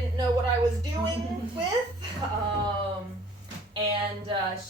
didn't know what I was doing with.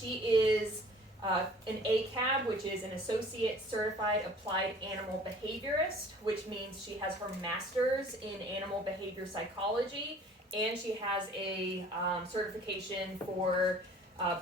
She is an ACAB, which is an Associate Certified Applied Animal Behaviorist, which means she has her master's in animal behavior psychology, and she has a certification for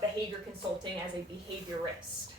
behavior consulting as a behaviorist.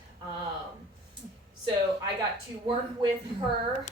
So I got to work with her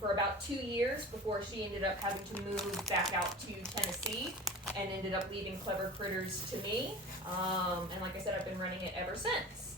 for about 2 years before she ended up having to move back out to Tennessee and ended up leaving Clever Critters to me. And like I said, I've been running it ever since.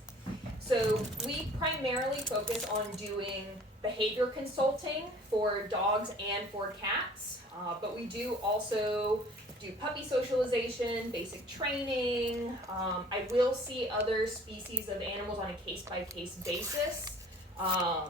So we primarily focus on doing behavior consulting for dogs and for cats, but we do also do puppy socialization, basic training. I will see other species of animals on a case-by-case basis. I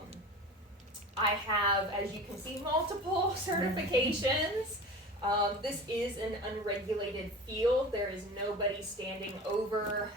have, as you can see, multiple certifications. This is an unregulated field. There is nobody standing over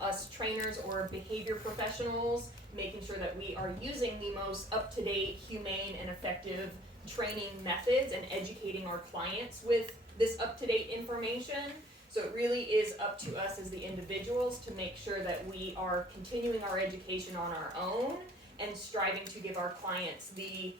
us trainers or behavior professionals, making sure that we are using the most up-to-date, humane, and effective training methods and educating our clients with this up-to-date information. So it really is up to us as the individuals to make sure that we are continuing our education on our own and striving to give our clients the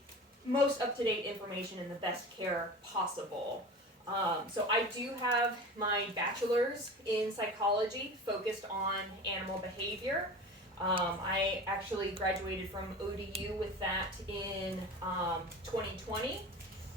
most up-to-date information and the best care possible. So I do have my bachelor's in psychology focused on animal behavior. I actually graduated from ODU with that in 2020.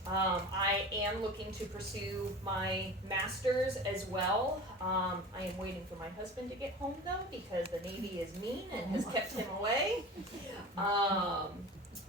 I am looking to pursue my master's as well. I am waiting for my husband to get home though, because the Navy is mean and has kept him away.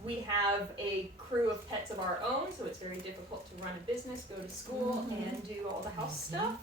We have a crew of pets of our own, so it's very difficult to run a business, go to school, and do all the house stuff.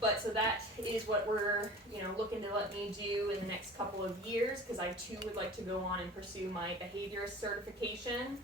But so that is what we're, looking to let me do in the next couple of years, because I too would like to go on and pursue my behaviorist certification.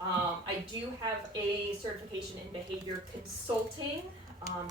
I do have a certification in behavior consulting,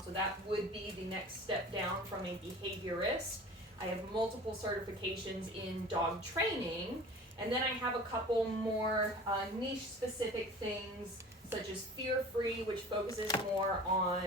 so that would be the next step down from a behaviorist. I have multiple certifications in dog training, and then I have a couple more niche specific things, such as Fear Free, which focuses more on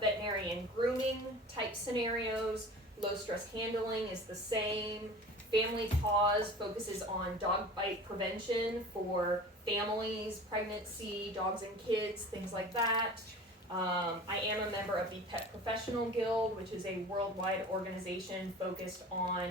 veterinary and grooming type scenarios. Low stress handling is the same. Family Paws focuses on dog bite prevention for families, pregnancy, dogs and kids, things like that. I am a member of the Pet Professional Guild, which is a worldwide organization focused on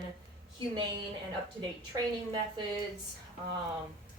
humane and up-to-date training methods.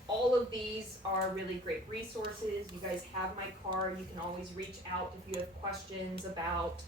All of these are really great resources. You guys have my card. You can always reach out if you have questions about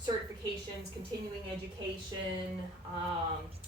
certifications, continuing education,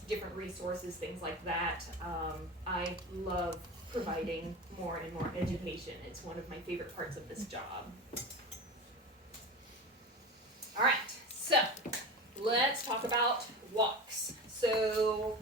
different resources, things like that. I love providing more and more education. It's one of my favorite parts of this job. All right, so let's talk about walks. So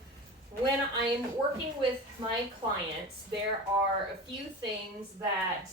when I'm working with my clients, there are a few things that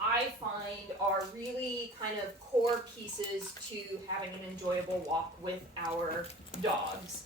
I find are really kind of core pieces to having an enjoyable walk with our dogs.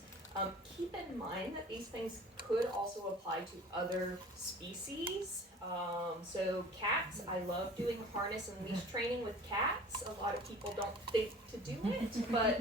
Keep in mind that these things could also apply to other species. So cats, I love doing harness and leash training with cats. A lot of people don't think to do it, but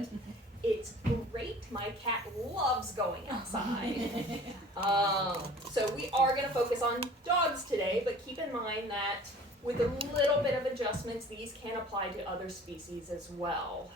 it's great. My cat loves going outside. So we are going to focus on dogs today, but keep in mind that with a little bit of adjustments, these can apply to other species as well.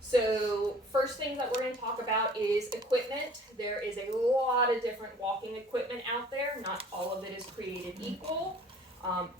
So first thing that we're going to talk about is equipment. There is a lot of different walking equipment out there. Not all of it is created equal.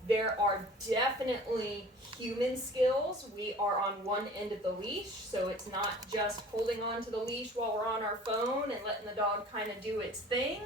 There are definitely human skills. We are on one end of the leash, so it's not just holding on to the leash while we're on our phone and letting the dog kind of do its thing.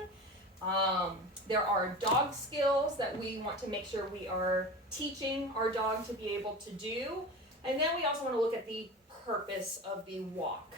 There are dog skills that we want to make sure we are teaching our dog to be able to do. And then we also want to look at the purpose of the walk,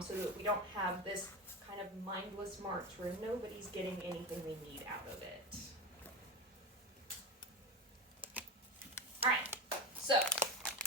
so that we don't have this kind of mindless march where nobody's getting anything they need out of it. All right, so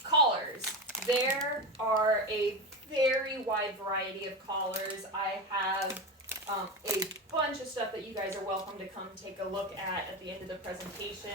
collars. There are a very wide variety of collars. I have a bunch of stuff that you guys are welcome to come take a look at the end of the presentation.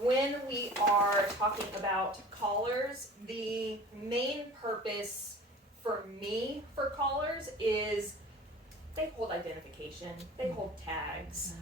When we are talking about collars, the main purpose for me for collars is they hold identification, they hold tags.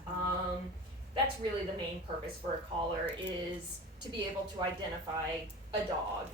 That's really the main purpose for a collar, is to be able to identify a dog.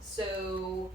So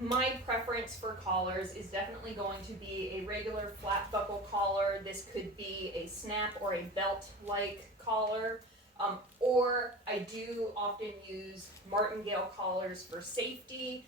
my preference for collars is definitely going to be a regular flat buckle collar. This could be a snap or a belt-like collar. Or I do often use martingale collars for safety.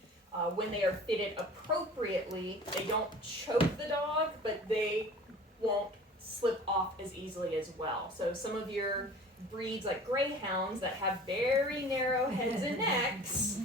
When they are fitted appropriately, they don't choke the dog, but they won't slip off as easily as well. So some of your breeds like greyhounds that have very narrow heads and necks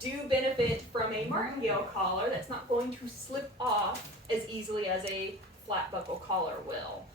do benefit from a martingale collar that's not going to slip off as easily as a flat buckle collar will.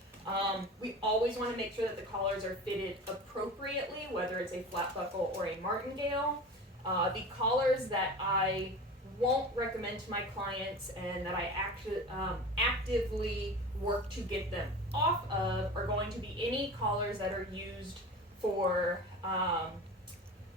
We always want to make sure that the collars are fitted appropriately, whether it's a flat buckle or a martingale. The collars that I won't recommend to my clients and that I actively work to get them off of are going to be any collars that are used for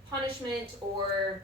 punishment, or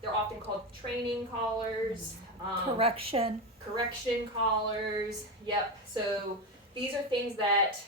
they're often called training collars. Correction collars, yep. So these are things that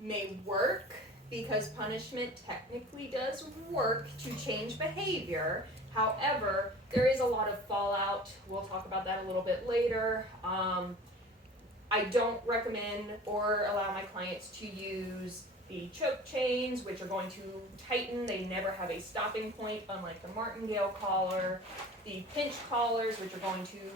may work because punishment technically does work to change behavior. However, there is a lot of fallout. We'll talk about that a little bit later. I don't recommend or allow my clients to use the choke chains, which are going to tighten. They never have a stopping point, unlike the martingale collar. The pinch collars, which are going to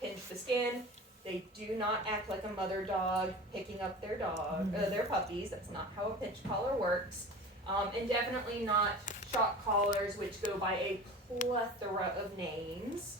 pinch the skin. They do not act like a mother dog picking up their their puppies. That's not how a pinch collar works. And definitely not shock collars, which go by a plethora of names.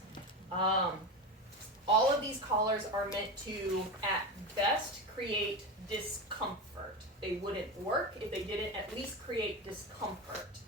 All of these collars are meant to, at best, create discomfort. They wouldn't work if they didn't at least create discomfort.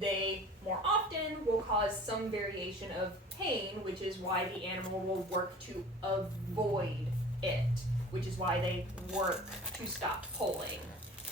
They more often will cause some variation of pain, which is why the animal will work to avoid it, which is why they work to stop pulling.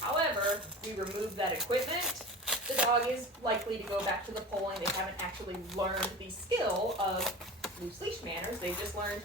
However, we remove that equipment, the dog is likely to go back to the pulling. They haven't actually learned the skill of loose leash manners. They've just learned,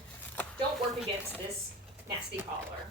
don't work against this nasty collar.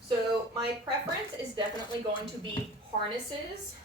So my preference is definitely going to be harnesses.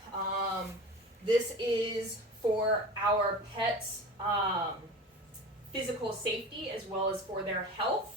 This is for our pets' physical safety as well as for their health.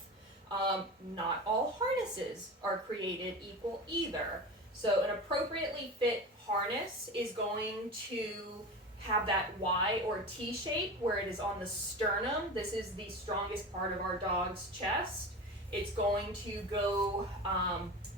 Not all harnesses are created equal either. So an appropriately fit harness is going to have that Y or T shape where it is on the sternum. This is the strongest part of our dog's chest. It's going to go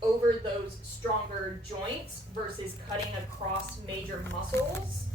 over those stronger joints versus cutting across major muscles.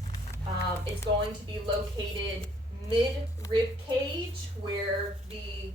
It's going to be located mid-rib cage where the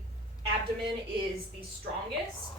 abdomen is the strongest.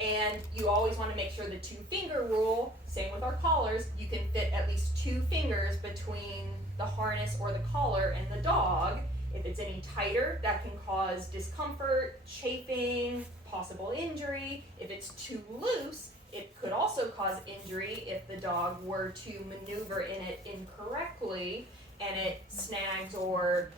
And you always want to make sure the 2-finger rule, same with our collars, you can fit at least 2 fingers between the harness or the collar and the dog. If it's any tighter, that can cause discomfort, chafing, possible injury. If it's too loose, it could also cause injury if the dog were to maneuver in it incorrectly and it snags or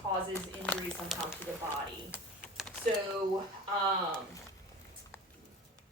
causes injury somehow to the body. So,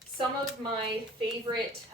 some of my favorite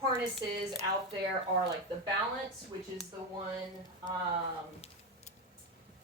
harnesses out there are like the Balance, which is the one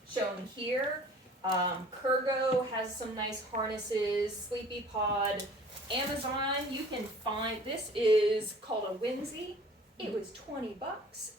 shown here. Kurgo has some nice harnesses. Sleepy Pod. Amazon, you can find, this is called a Whimsy. It was $20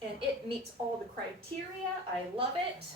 and it meets all the criteria. I love it.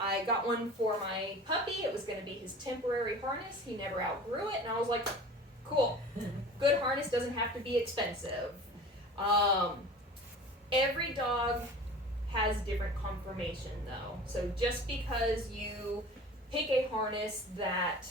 I got one for my puppy. It was going to be his temporary harness. He never outgrew it, and I was like, cool. Good harness doesn't have to be expensive. Every dog has different conformation though. So just because you pick a harness that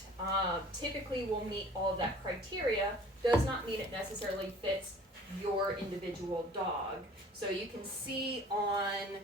typically will meet all of that criteria does not mean it necessarily fits your individual dog. So you can see on,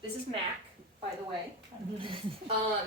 this is Mac, by the way.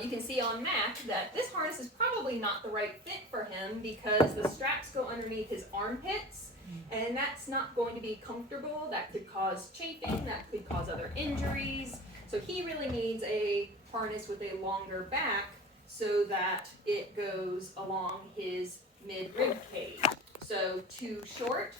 You can see on Mac that this harness is probably not the right fit for him because the straps go underneath his armpits And that's not going to be comfortable. That could cause chafing, that could cause other injuries. So he really needs a harness with a longer back so that it goes along his mid-rib cage. So too short,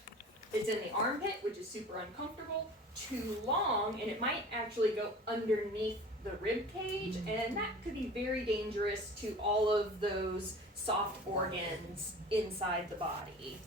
it's in the armpit, which is super uncomfortable. Too long, and it might actually go underneath the rib cage, and that could be very dangerous to all of those soft organs inside the body.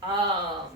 I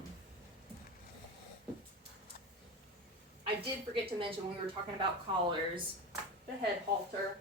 did forget to mention when we were talking about collars, the head halter.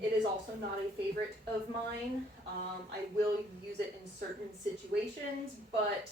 It is also not a favorite of mine. I will use it in certain situations, but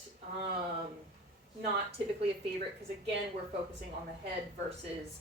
not typically a favorite because again, we're focusing on the head versus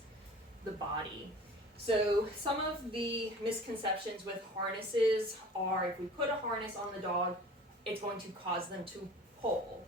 the body. So some of the misconceptions with harnesses are if we put a harness on the dog, it's going to cause them to pull.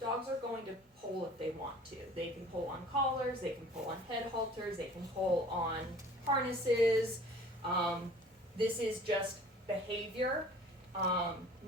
Dogs are going to pull if they want to. They can pull on collars, they can pull on head halters, they can pull on harnesses. This is just behavior.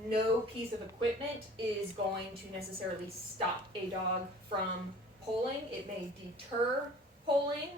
No piece of equipment is going to necessarily stop a dog from pulling. It may deter pulling,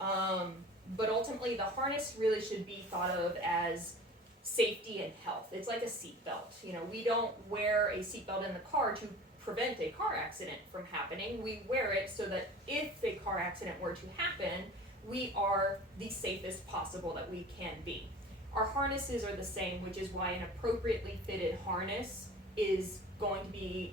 but ultimately the harness really should be thought of as safety and health. It's like a seatbelt. You know, we don't wear a seatbelt in the car to prevent a car accident from happening. We wear it so that if a car accident were to happen, we are the safest possible that we can be. Our harnesses are the same, which is why an appropriately fitted harness is going to be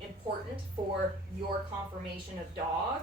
important for your conformation of dog.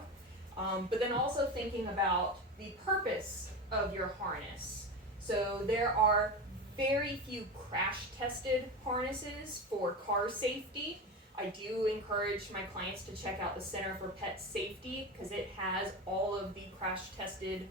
But then also thinking about the purpose of your harness. So there are very few crash tested harnesses for car safety. I do encourage my clients to check out the Center for Pet Safety because it has all of the crash tested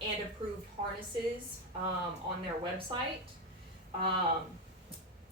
and approved harnesses on their website.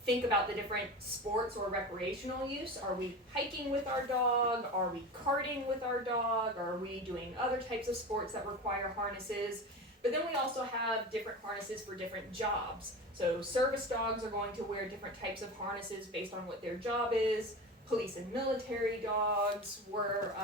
Think about the different sports or recreational use. Are we hiking with our dog? Are we karting with our dog? Are we doing other types of sports that require harnesses? But then we also have different harnesses for different jobs. So service dogs are going to wear different types of harnesses based on what their job is. Police and military dogs wear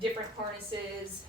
different harnesses.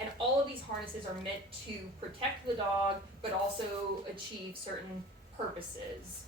And all of these harnesses are meant to protect the dog, but also achieve certain purposes.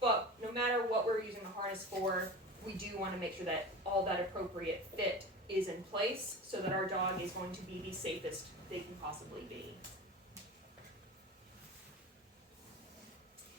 But no matter what we're using the harness for, we do want to make sure that all that appropriate fit is in place so that our dog is going to be the safest they can possibly be.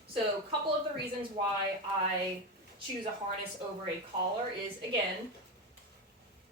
So a couple of the reasons why I choose a harness over a collar is, again,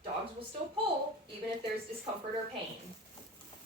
dogs will still pull even if there's discomfort or pain.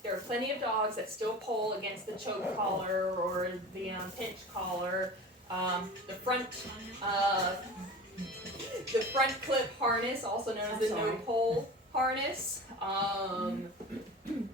There are plenty of dogs that still pull against the choke collar or the pinch collar. The front clip harness, also known as the no pull harness.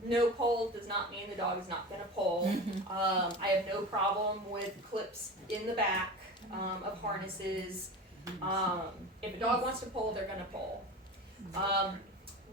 No pull does not mean the dog is not going to pull. I have no problem with clips in the back of harnesses. If a dog wants to pull, they're going to pull.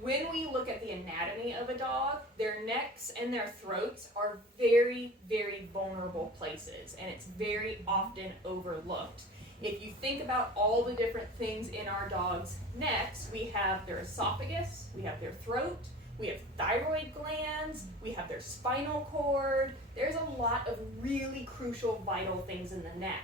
When we look at the anatomy of a dog, their necks and their throats are very, very vulnerable places, and it's very often overlooked. If you think about all the different things in our dog's necks, we have their esophagus, we have their throat, we have thyroid glands, we have their spinal cord. There's a lot of really crucial, vital things in the neck.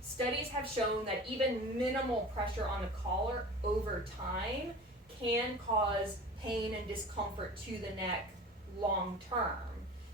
Studies have shown that even minimal pressure on the collar over time can cause pain and discomfort to the neck long term.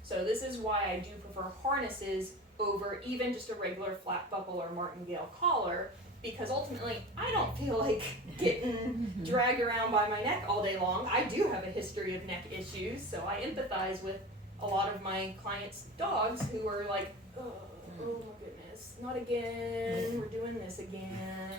So this is why I do prefer harnesses over even just a regular flat buckle or martingale collar, because ultimately I don't feel like getting dragged around by my neck all day long. I do have a history of neck issues, so I empathize with a lot of my clients' dogs who are like, oh my goodness, not again, we're doing this again.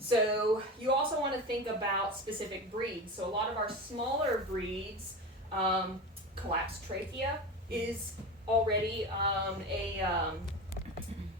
So you also want to think about specific breeds. So a lot of our smaller breeds, collapsed trachea is already a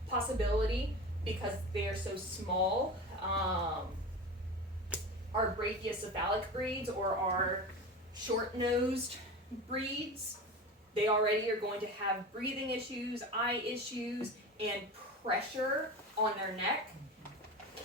possibility because they are so small. Our brachiocephalic breeds or our short-nosed breeds, they already are going to have breathing issues, eye issues, and pressure on their neck.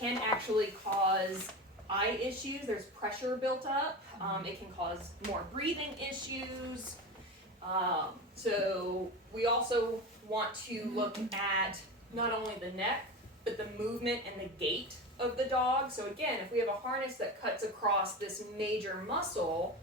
can actually cause eye issues. There's pressure built up. It can cause more breathing issues. So we also want to look at not only the neck, but the movement and the gait of the dog. So again, if we have a harness that cuts across this major muscle,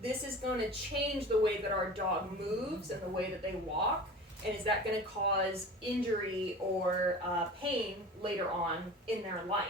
this is going to change the way that our dog moves and the way that they walk. And is that going to cause injury or pain later on in their life?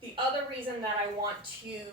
The other reason that I want to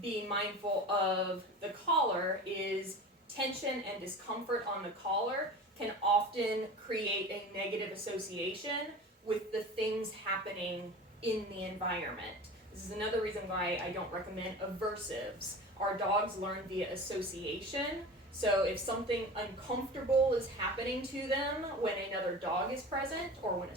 be mindful of the collar is tension and discomfort on the collar can often create a negative association with the things happening in the environment. This is another reason why I don't recommend aversives. Our dogs learn via association. So if something uncomfortable is happening to them when another dog is present, or when a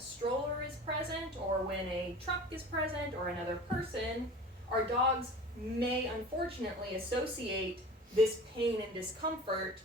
stroller is present, or when a truck is present, or another person, our dogs may unfortunately associate this pain and discomfort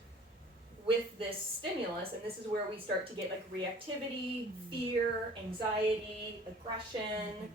with this stimulus, and this is where we start to get like reactivity, fear, anxiety, aggression.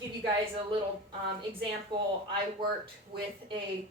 Give you guys a little example. I worked with a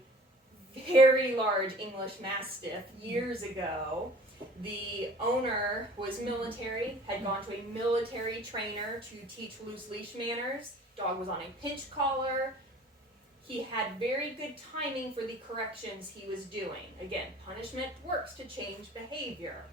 very large English Mastiff years ago. The owner was military, had gone to a military trainer to teach loose leash manners. Dog was on a pinch collar. He had very good timing for the corrections he was doing. Again, punishment works to change behavior,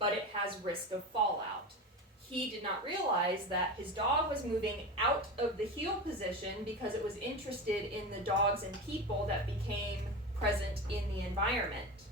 but it has risk of fallout. He did not realize that his dog was moving out of the heel position because it was interested in the dogs and people that became present in the environment.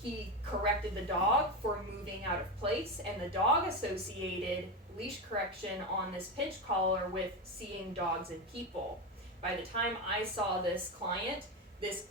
He corrected the dog for moving out of place, and the dog associated leash correction on this pinch collar with seeing dogs and people. By the time I saw this client, this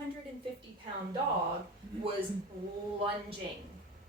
150-pound dog was lunging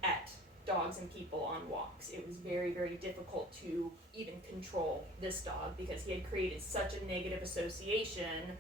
at dogs and people on walks. It was very, very difficult to even control this dog because he had created such a negative association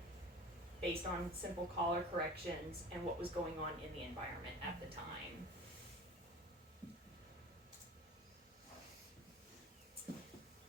based on simple collar corrections and what was going on in the environment at the time.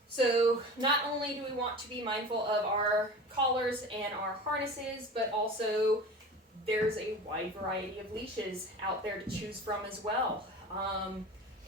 So not only do we want to be mindful of our collars and our harnesses, but also there's a wide variety of leashes out there to choose from as well.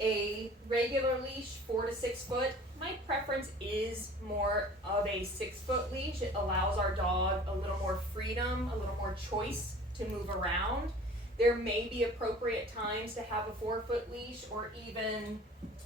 A regular leash, 4 to 6 foot, my preference is more of a 6 foot leash. It allows our dog a little more freedom, a little more choice to move around. There may be appropriate times to have a 4 foot leash, or even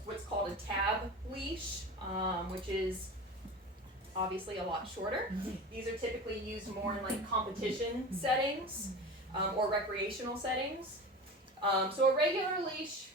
what's called a tab leash, which is obviously a lot shorter. These are typically used more in like competition settings or recreational settings. So a regular leash,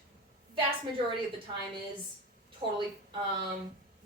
vast majority of the time, is totally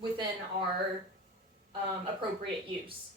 within our appropriate use.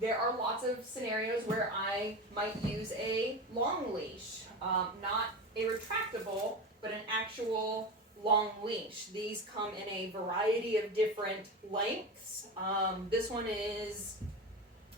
There are lots of scenarios where I might use a long leash, not a retractable, but an actual long leash. These come in a variety of different lengths. This one is,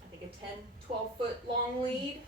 I think, a 10, 12 foot long lead.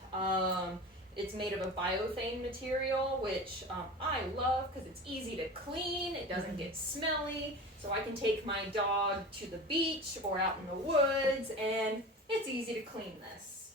It's made of a biothane material, which I love because it's easy to clean, it doesn't get smelly, so I can take my dog to the beach or out in the woods, and it's easy to clean this.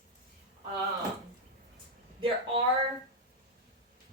There are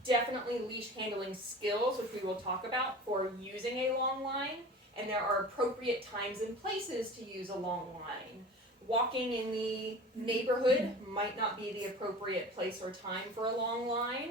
definitely leash handling skills, which we will talk about, for using a long line, and there are appropriate times and places to use a long line. Walking in the neighborhood might not be the appropriate place or time for a long line.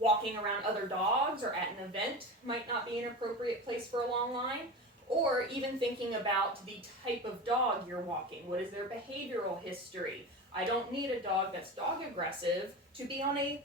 Walking around other dogs or at an event might not be an appropriate place for a long line. Or even thinking about the type of dog you're walking. What is their behavioral history? I don't need a dog that's dog aggressive to be on a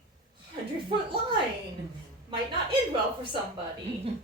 100-foot line. Might not end well for somebody.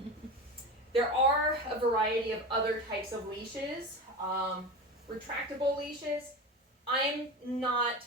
There are a variety of other types of leashes. Retractable leashes, I'm not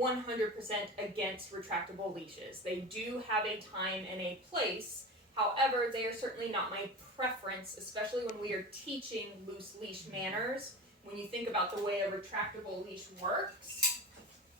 100% against retractable leashes. They do have a time and a place. However, they are certainly not my preference, especially when we are teaching loose leash manners. When you think about the way a retractable leash works,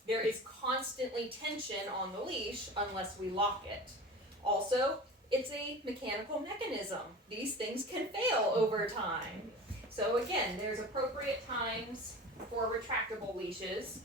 there is constantly tension on the leash unless we lock it. Also, it's a mechanical mechanism. These things can fail over time. So again, there's appropriate times for retractable leashes.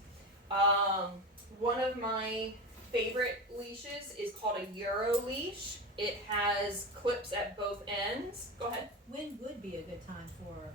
One of my favorite leashes is called a Euro leash. It has clips at both ends. Go ahead. When would be a good time for a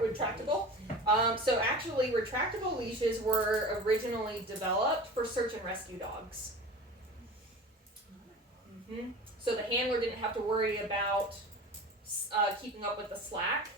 Retractable? So actually, retractable leashes were originally developed for search and rescue dogs. Mm-hmm. So the handler didn't have to worry about keeping up with the slack.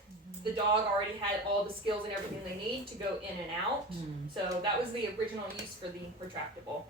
The dog already had all the skills and everything they need to go in and out. So that was the original use for the retractable.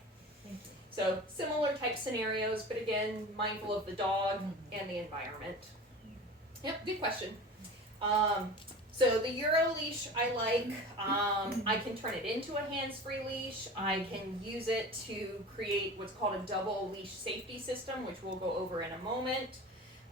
So similar type scenarios, but again, mindful of the dog and the environment. Yep, good question. So the Euro leash I like. I can turn it into a hands-free leash. I can use it to create what's called a double leash safety system, which we'll go over in a moment.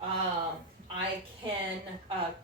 I can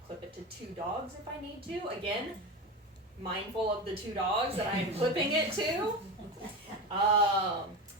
clip it to 2 dogs if I need to. Again, mindful of the 2 dogs that I'm clipping it to.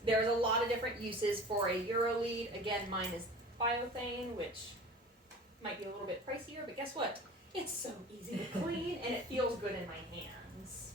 There's a lot of different uses for a Euro lead. Again, mine is biothane, which might be a little bit pricier, but guess what? It's so easy to clean and it feels good in my hands.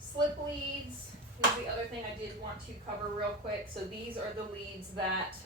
Slip leads is the other thing I did want to cover real quick. So these are the leads that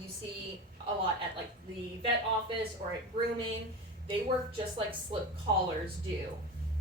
you see a lot at like the vet office or at grooming. They work just like slip collars do.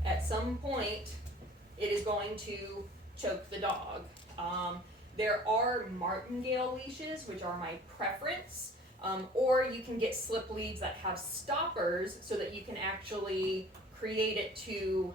At some point, it is going to choke the dog. There are martingale leashes, which are my preference, or you can get slip leads that have stoppers so that you can actually create it to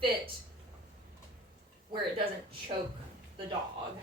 fit where it doesn't choke the dog.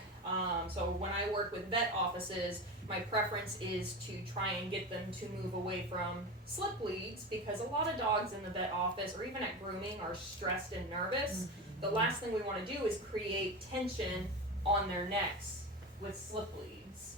So when I work with vet offices, my preference is to try and get them to move away from slip leads because a lot of dogs in the vet office or even at grooming are stressed and nervous. The last thing we want to do is create tension on their necks with slip leads.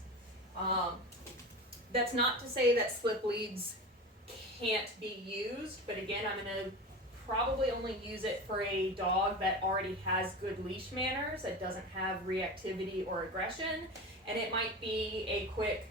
That's not to say that slip leads can't be used, but again, I'm going to probably only use it for a dog that already has good leash manners, that doesn't have reactivity or aggression, and it might be a quick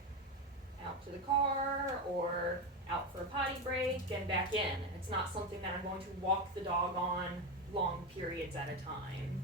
out to the car or out for a potty break and back in. It's not something that I'm going to walk the dog on long periods at a time.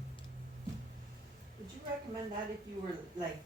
Would you recommend that if you were like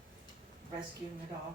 rescuing a dog?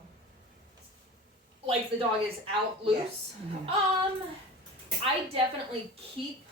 Like the dog is out loose? I definitely keep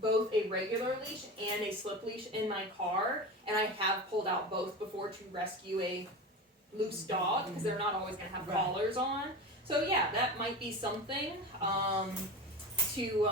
both a regular leash and a slip leash in my car, and I have pulled out both before to rescue a loose dog because they're not always going to have collars on. So yeah, that might be something to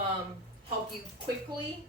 help you quickly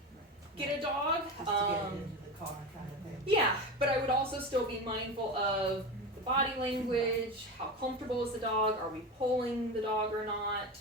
get a dog. Just to get it into the car kind of thing. Yeah, but I would also still be mindful of the body language, how comfortable is the dog, are we pulling the dog or not.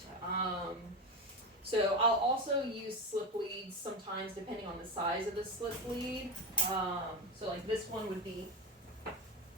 So I'll also use slip leads sometimes depending on the size of the slip lead. So like this one would be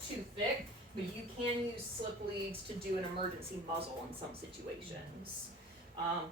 too thick, but you can use slip leads to do an emergency muzzle in some situations.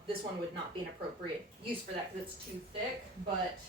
This one would not be an appropriate use for that because it's too thick, but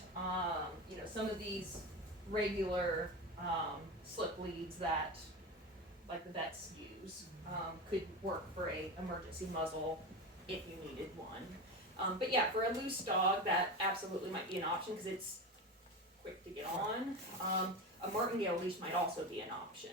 you know, some of these regular slip leads that like the vets use could work for a emergency muzzle if you needed one. But yeah, for a loose dog, that absolutely might be an option because it's quick to get on. A martingale leash might also be an option.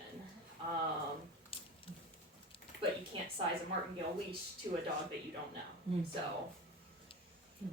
But you can't size a martingale leash to a dog that you don't know. So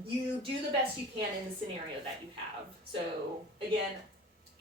you do the best you can in the scenario that you have. So again,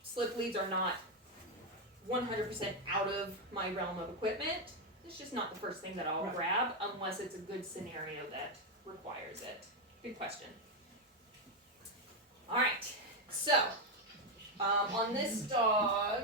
slip leads are not 100% out of my realm of equipment. It's just not the first thing that I'll grab unless it's a good scenario that requires it. Good question. All right, so on this dog,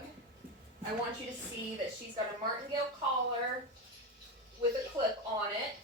I want you to see that she's got a martingale collar with a clip on it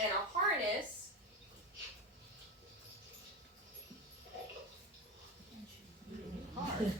and a harness. Hard.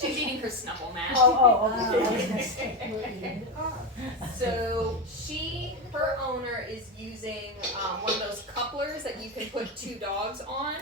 She's eating her snuffle mat. So her owner is using one of those couplers that you can put 2 dogs on,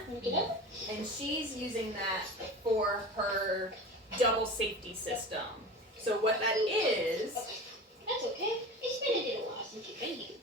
and she's using that for her double safety system. So what that is, That's okay. It's been a little while since you've been here.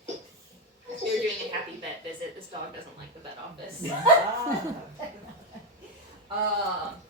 they're doing a happy vet visit. This dog doesn't like the vet office.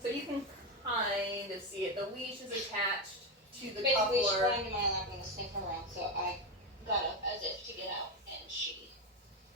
So you can kind of see it. The leash is attached to the Basically, she coupler. climbed in my lap and was sniffing around, so I got up as if to get out, and she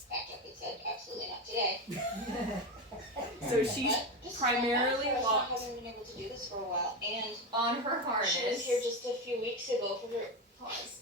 backed up and said, absolutely not today. So she's But this is primarily my first time locked having been able to do this for a while, and on her she was harness. here just a few weeks ago for her Pause.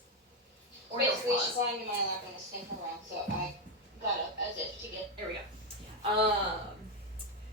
Or no basically, she pause. climbed in my lap and was sniffing around, so I got up as if to get. There we go.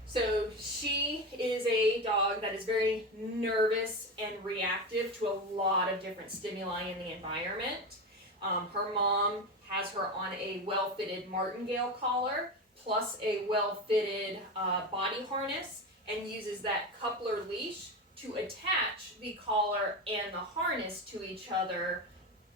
So she is a dog that is very nervous and reactive to a lot of different stimuli in the environment. Her mom has her on a well-fitted martingale collar plus a well-fitted body harness and uses that coupler leash to attach the collar and the harness to each other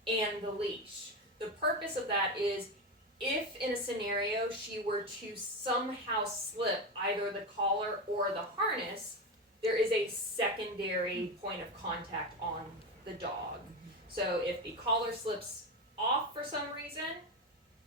and the leash. The purpose of that is if in a scenario she were to somehow slip either the collar or the harness, there is a secondary point of contact on the dog. So if the collar slips off for some reason,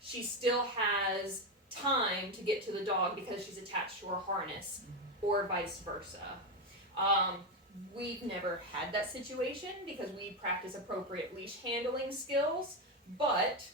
she still has time to get to the dog because she's attached to her harness, or vice versa. We've never had that situation because we practice appropriate leash handling skills, but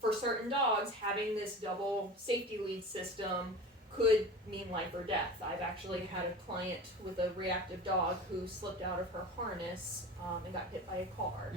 for certain dogs, having this double safety lead system could mean life or death. I've actually had a client with a reactive dog who slipped out of her harness and got hit by a car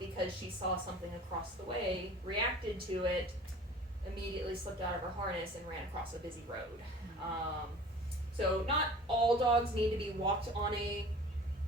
because she saw something across the way, reacted to it, immediately slipped out of her harness and ran across a busy road. So not all dogs need to be walked on a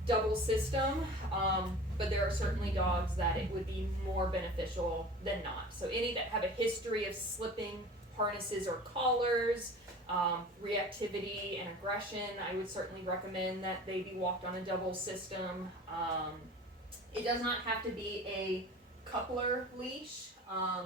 double system, but there are certainly dogs that it would be more beneficial than not. So any that have a history of slipping harnesses or collars, reactivity and aggression, I would certainly recommend that they be walked on a double system. It does not have to be a coupler leash.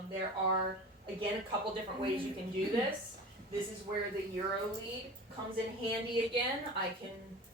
There are, again, a couple different ways you can do this. This is where the Euro lead comes in handy again. I can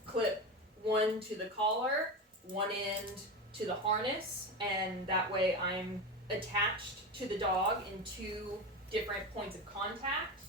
clip one to the collar, one end to the harness, and that way I'm attached to the dog in two different points of contact.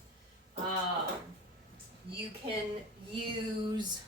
You can use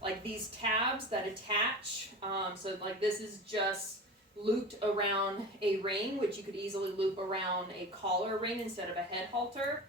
like these tabs that attach. So like this is just looped around a ring, which you could easily loop around a collar ring instead of a head halter,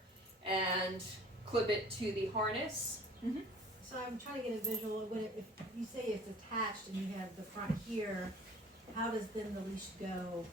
and clip it to the harness. So I'm trying to get a visual, if you say it's attached and you have the front here, how does then the leash go?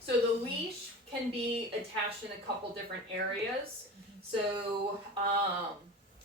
So the leash can be attached in a couple different areas. So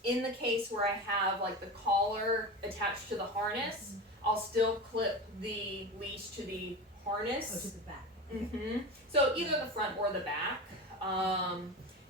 in the case where I have like the collar attached to the harness, I'll still clip the leash to the harness. Oh, to the back. So either the front or the back.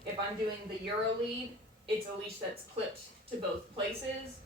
If I'm doing the Euro lead, it's a leash that's clipped to both places.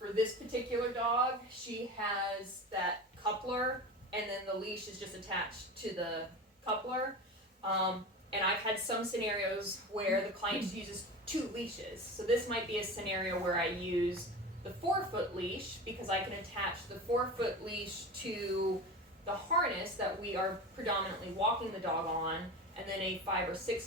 For this particular dog, she has that coupler, and then the leash is just attached to the coupler. And I've had some scenarios where the client uses two leashes. So this might be a scenario where I use the 4-foot leash because I can attach the 4-foot leash to the harness that we are predominantly walking the dog on, and then a 5 or 6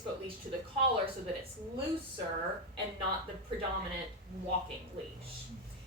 foot leash to the collar so that it's looser and not the predominant walking leash.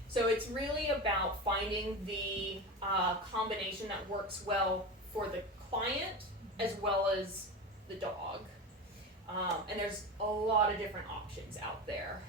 So it's really about finding the combination that works well for the client as well as the dog. And there's a lot of different options out there.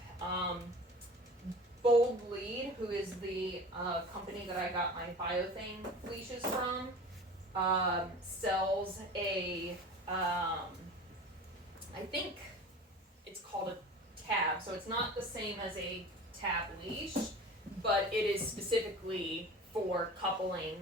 Bold Lead, who is the company that I got my Biothane leashes from, sells a I think it's called a tab, so it's not the same as a tab leash, but it is specifically for coupling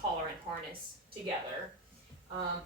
collar and harness together.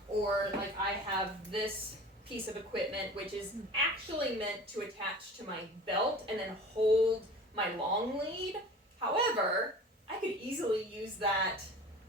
Or like I have this piece of equipment which is actually meant to attach to my belt and then hold my long lead. However, I could easily use that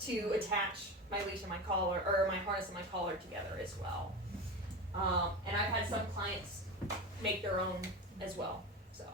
to attach my leash and my collar, or my harness and my collar together as well. And I've had some clients make their own as well. So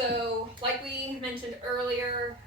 So like we mentioned earlier,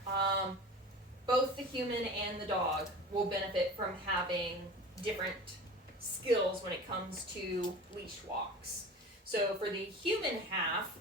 both the human and the dog will benefit from having different skills when it comes to leash walks. So for the human half,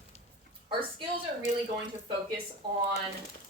our skills are really going to focus on,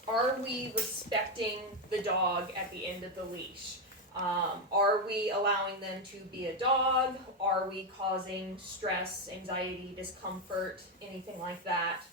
are we respecting the dog at the end of the leash? Are we allowing them to be a dog? Are we causing stress, anxiety, discomfort, anything like that?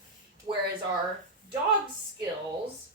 Whereas our dog skills,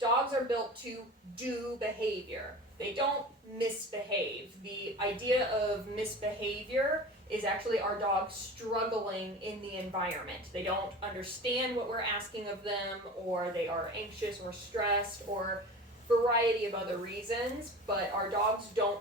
dogs are built to do behavior. They don't misbehave. The idea of misbehavior is actually our dog struggling in the environment. They don't understand what we're asking of them, or they are anxious or stressed, or variety of other reasons, but our dogs don't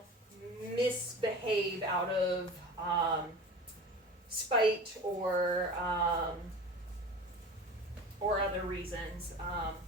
misbehave out of spite or other reasons.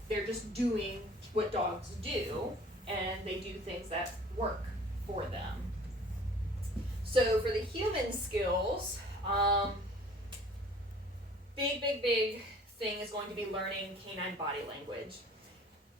They're just doing what dogs do, and they do things that work for them. So for the human skills, big thing is going to be learning canine body language.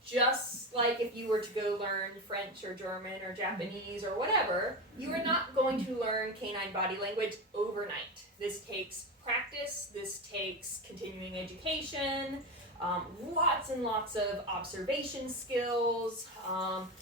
Just like if you were to go learn French or German or Japanese or whatever, you are not going to learn canine body language overnight. This takes practice, this takes continuing education, lots and lots of observation skills,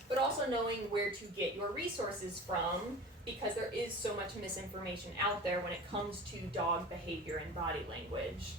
but also knowing where to get your resources from, because there is so much misinformation out there when it comes to dog behavior and body language.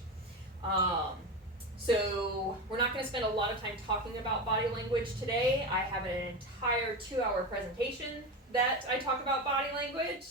So we're not going to spend a lot of time talking about body language today. I have an entire 2-hour presentation that I talk about body language.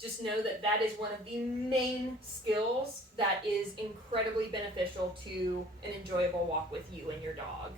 Just know that that is one of the main skills that is incredibly beneficial to an enjoyable walk with you and your dog.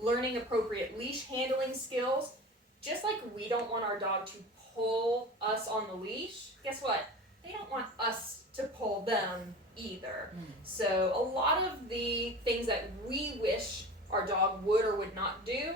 Learning appropriate leash handling skills. Just like we don't want our dog to pull us on the leash, guess what? They don't want us to pull them either. So a lot of the things that we wish our dog would or would not do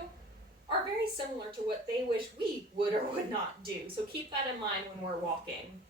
are very similar to what they wish we would or would not do. So keep that in mind when we're walking.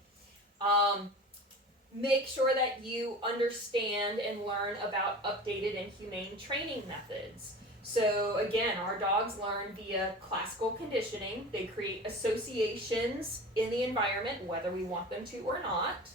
Make sure that you understand and learn about updated and humane training methods. So again, our dogs learn via classical conditioning. They create associations in the environment, whether we want them to or not.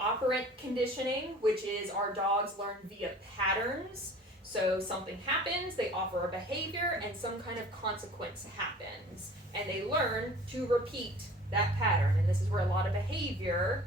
Operant conditioning, which is our dogs learn via patterns. So something happens, they offer a behavior, and some kind of consequence happens. And they learn to repeat that pattern. And this is where a lot of behavior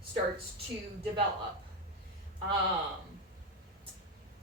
starts to develop.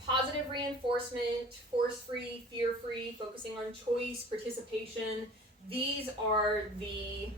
Positive reinforcement, force-free, fear-free, focusing on choice, participation. These are the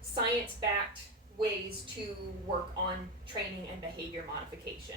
science-backed ways to work on training and behavior modification.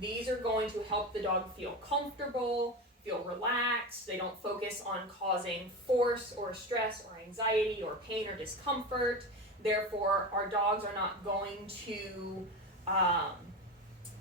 These are going to help the dog feel comfortable, feel relaxed. They don't focus on causing force or stress or anxiety or pain or discomfort. Therefore, our dogs are not going to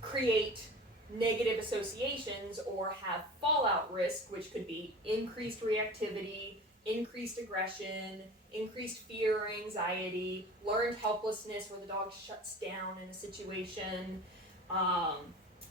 create negative associations or have fallout risk, which could be increased reactivity, increased aggression, increased fear or anxiety, learned helplessness where the dog shuts down in a situation.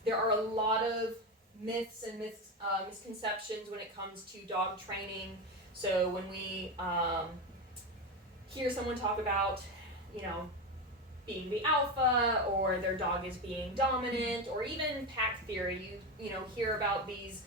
There are a lot of myths and misconceptions when it comes to dog training. So when we hear someone talk about, being the alpha, or their dog is being dominant, or even pack theory, you hear about these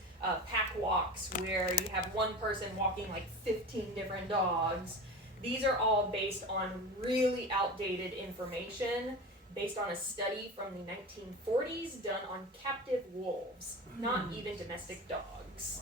pack walks where you have one person walking like 15 different dogs. These are all based on really outdated information, based on a study from the 1940s done on captive wolves, not even domestic dogs.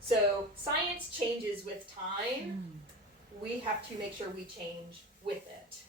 So science changes with time. We have to make sure we change with it.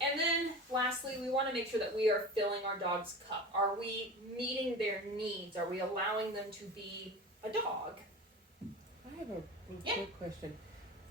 And then lastly, we want to make sure that we are filling our dog's cup. Are we meeting their needs? Are we allowing them to be a dog? I have a quick question.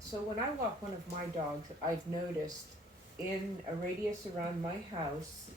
So when I walk one of my dogs, I've noticed in a radius around my house,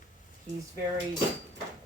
he's very,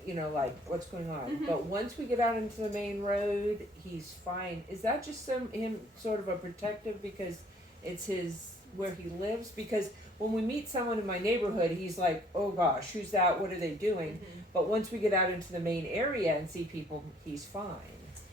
like, what's going on? Mm-hmm. But once we get out into the main road, he's fine. Is that just him sort of a protective because it's where he lives? Because when we meet someone in my neighborhood, he's like, oh gosh, who's that? What are they doing? Mhm. But once we get out into the main area and see people, he's fine.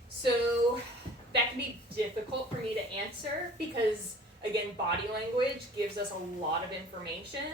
So that can be difficult for me to answer because, again, body language gives us a lot of information.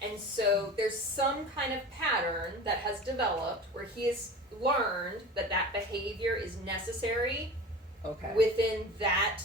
And so there's some kind of pattern that has developed where he has learned that that behavior is necessary Okay. within that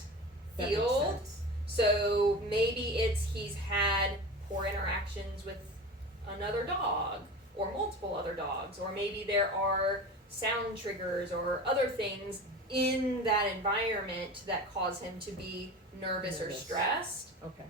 That makes field. sense. So maybe it's he's had poor interactions with another dog or multiple other dogs, or maybe there are sound triggers or other things in that environment that cause him to be nervous or Nervous. stressed. Okay.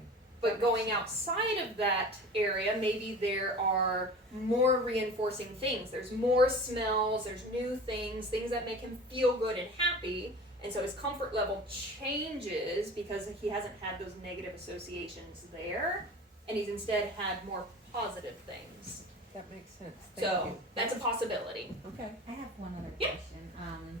But going outside of that area, maybe there are more reinforcing things. There's more smells, there's new things that make him feel good and happy. And so his comfort level changes because he hasn't had those negative associations there. And he's instead had more positive things. That makes sense. Thank So you. that's a possibility. Okay. I have one other Yeah. question.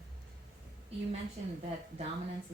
You mentioned that dominance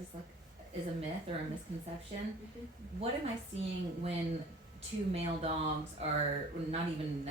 is a myth or a misconception. What am I seeing when two male dogs are not even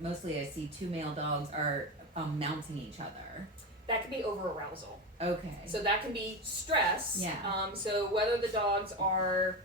mostly I see two male dogs are mounting each other. That could be over arousal. Okay. So that can be stress. Yeah. So whether the dogs are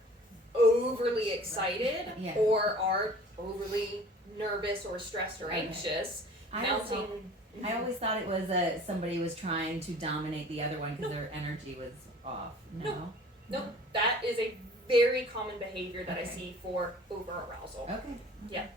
overly excited Yeah. or are overly nervous or stressed or Okay. anxious, I always thought it was somebody was trying to dominate the other one because their energy was off. No. Nope, that is a very common behavior that I Okay. see for over arousal. Okay. Yeah.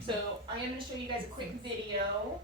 So I am going to show you guys a quick video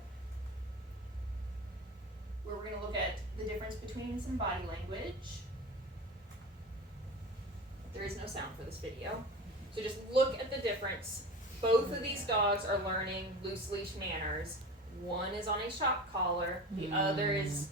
where we're going to look at the difference between some body language. There is no sound for this video. So just look at the difference. Both of these dogs are learning loose leash manners. One is on a shock collar, the other is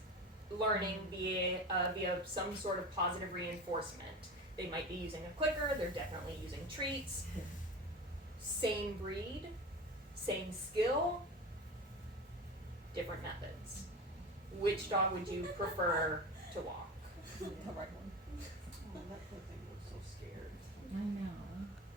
learning via some sort of positive reinforcement. They might be using a clicker, they're definitely using treats. Same breed, same skill, different methods. Which dog would you prefer to walk? Oh, that poor thing looks so scared. I know.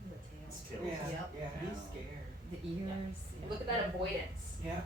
The tail. Yeah, Yep. yeah, he's scared. The ears. And look at that avoidance. Yeah.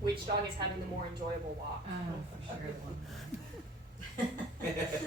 Which dog is having the more enjoyable walk? Oh, for sure.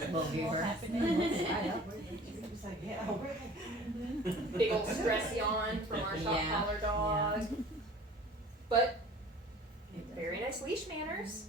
Little viewer. He's like, yeah, all right. Big old stress yawn from our shock Yeah, collar dog. But very nice leash manners.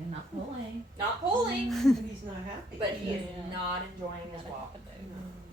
Yeah, not pulling. Not pulling, But he's not happy. but he is not enjoying his walk.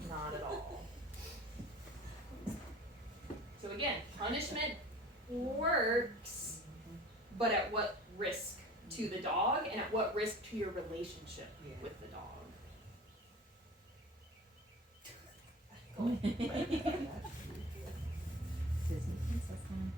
Not at all. So again, punishment works, but at what risk to the dog and at what risk to your relationship Yeah. with the dog? Disney princess one.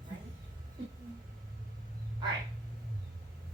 Alright,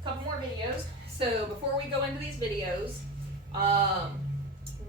couple more videos. So before we go into these videos,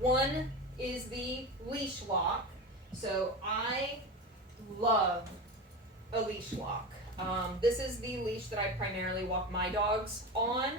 one is the leash lock. So I love a leash lock. This is the leash that I primarily walk my dogs on.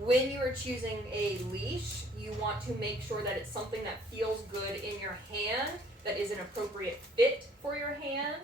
When you are choosing a leash, you want to make sure that it's something that feels good in your hand, that is an appropriate fit for your hand.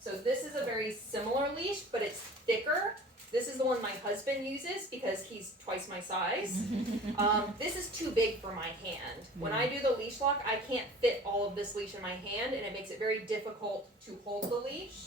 So this is a very similar leash, but it's thicker. This is the one my husband uses because he's twice my size. This is too big for my hand. When I do the leash lock, I can't fit all of this leash in my hand, and it makes it very difficult to hold the leash.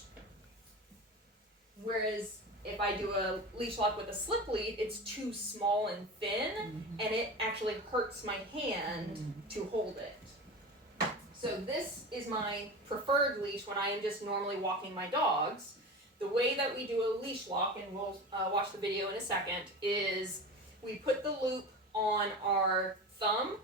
Whereas if I do a leash lock with a slip lead, it's too small and thin, and it actually hurts my hand to hold it. So this is my preferred leash when I am just normally walking my dogs. The way that we do a leash lock, and we'll watch the video in a second, is we put the loop on our thumb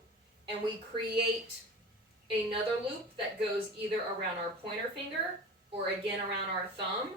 and we create another loop that goes either around our pointer finger or again around our thumb,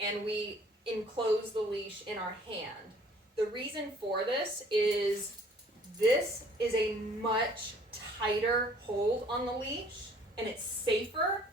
and we enclose the leash in our hand. The reason for this is a much tighter hold on the leash, and it's safer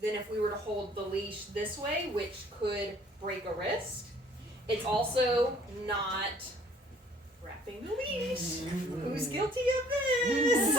than if we were to hold the leash this way, which could break a wrist. It's also not wrapping the leash. Who's guilty of this?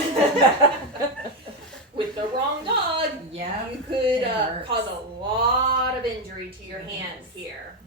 With the wrong dog, Yeah. you could It hurts. cause a lot of injury to your hand here.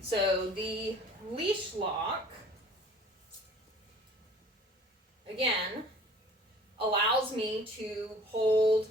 So the leash lock, again, allows me to hold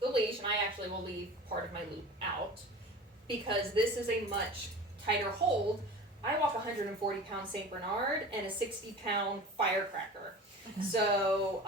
the leash, and I actually will leave part of my loop out because this is a much tighter hold. I walk a 140-pound St. Bernard and a 60-pound firecracker. So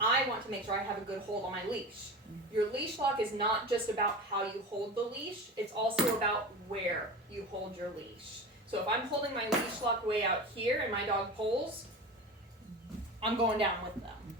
I want to make sure I have a good hold on my leash. Your leash lock is not just about how you hold the leash, it's also about where you hold your leash. So if I'm holding my leash lock way out here and my dog pulls, I'm going down with them.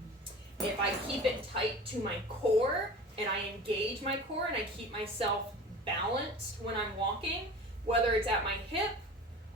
If I keep it tight to my core and I engage my core and I keep myself balanced when I'm walking, whether it's at my hip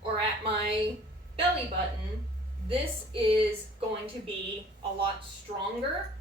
or at my belly button, this is going to be a lot stronger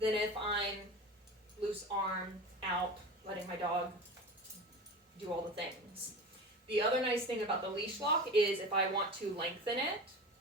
than if I'm loose arm out, letting my dog do all the things. The other nice thing about the leash lock is if I want to lengthen it,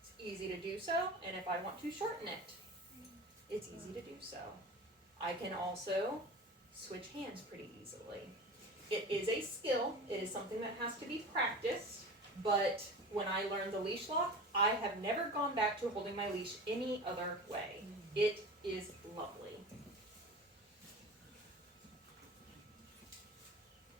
it's easy to do so, and if I want to shorten it, it's easy to do so. I can also switch hands pretty easily. It is a skill, it is something that has to be practiced, but when I learned the leash lock, I have never gone back to holding my leash any other way. It is lovely.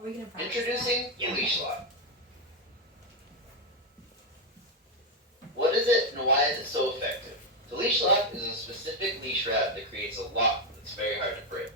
Are we gonna practice Introducing the leash lock. What is it and why is it so effective? The leash lock is a specific leash wrap that creates a lock that's very hard to break.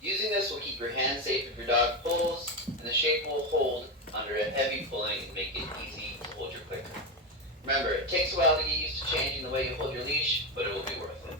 Using this will keep your hand safe if your dog pulls, and the shape will hold under a heavy pulling and make it easy to hold your clicker. Remember, it takes a while to get used to changing the way you hold your leash, but it will be worth it.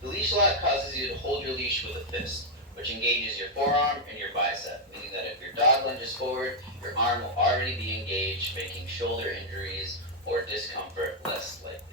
The leash lock causes you to hold your leash with a fist, which engages your forearm and your bicep, meaning that if your dog lunges forward, your arm will already be engaged, making shoulder injuries or discomfort less likely.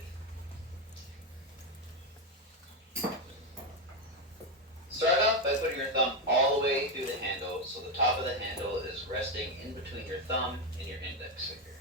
Start off by putting your thumb all the way through the handle so the top of the handle is resting in between your thumb and your index finger.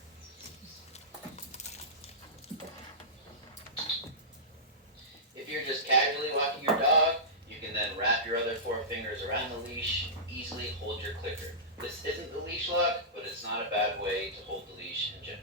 If you're just casually walking your dog, you can then wrap your other 4 fingers around the leash and easily hold your clicker. This isn't the leash lock, but it's not a bad way to hold the leash in general.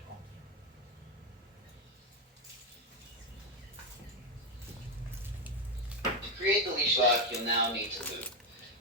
To create the leash lock, you'll now need to loop.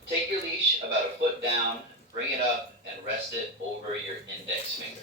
Take your leash about a foot down, bring it up, and rest it over your index finger.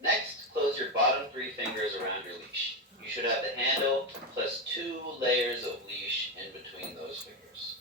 Next, close your bottom 3 fingers around your leash. You should have the handle plus 2 layers of leash in between those fingers.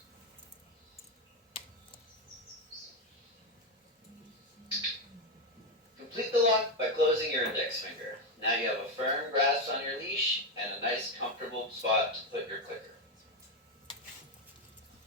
Complete the lock by closing your index finger. Now you have a firm grasp on your leash and a nice comfortable spot to put your clicker.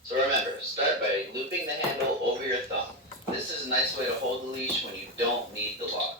So remember, start by looping the handle over your thumb. This is a nice way to hold the leash when you don't need the lock.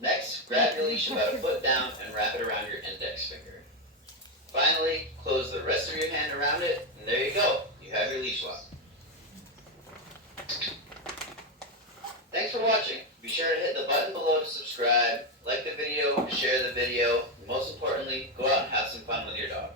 Next, grab your leash about a foot down and wrap it around your index finger. Finally, close the rest of your hand around it, and there you go. You have your leash lock. Thanks for watching. Be sure to hit the button below to subscribe, like the video, share the video, and most importantly, go out and have some fun with your dog.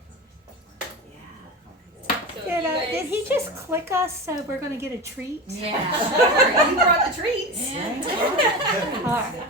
So Did he just click us so we're gonna get a treat? Yeah. You brought the treats. Alright.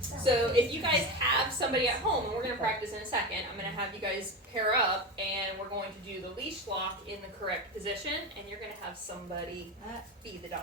So if you guys have somebody at home, and we're going to practice in a second, I'm going to have you guys pair up, and we're going to do the leash lock in the correct position, and you're going to have somebody be the dog.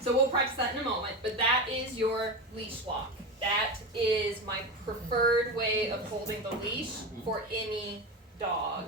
So we'll practice that in a moment, but that is your leash lock. That is my preferred way of holding the leash for any dog.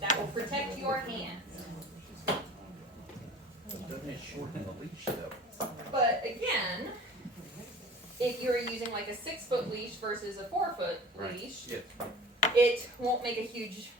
That will protect your hands. Doesn't it shorten the leash though? But again, if you're using like a 6-foot leash versus a 4-foot leash, Yes. it won't make a huge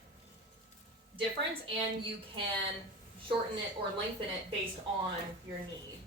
difference, and you can shorten it or lengthen it based on your need.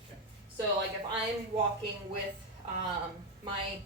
So like if I'm walking with my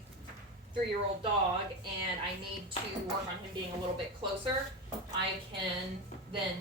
3-year-old dog and I need to work on him being a little bit closer, I can then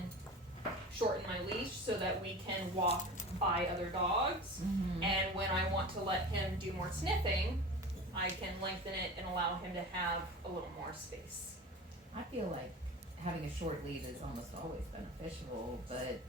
shorten my leash so that we can walk by other dogs. Mhm. And when I want to let him do more sniffing, I can lengthen it and allow him to have a little more space. I feel like having a short lead is almost always beneficial, but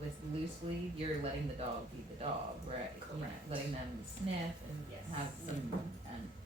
with loose lead, you're letting the dog be the dog, right? You know, Correct. letting them sniff and Yes. have some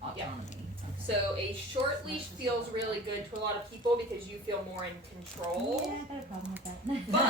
autonomy. Okay. So a short leash feels really good to a lot of people because you feel more in control. Yeah, I got a problem with that. But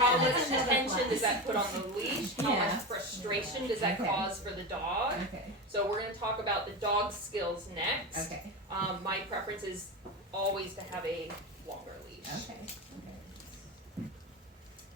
how much That's another tension class. does that put on the leash? How Yeah. much frustration does that Okay. cause for the dog? Okay. So we're going to talk about the dog skills next. Okay. My preference is always to have a longer leash. Okay.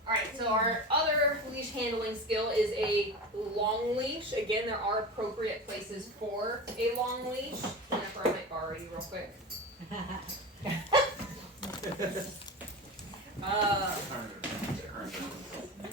Alright, so our other leash handling skill is a long leash. Again, there are appropriate places for a long leash. Jennifer, I might borrow you real quick.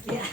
Yeah.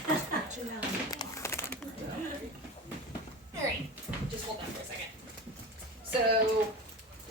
Alright, just hold that for a second. So,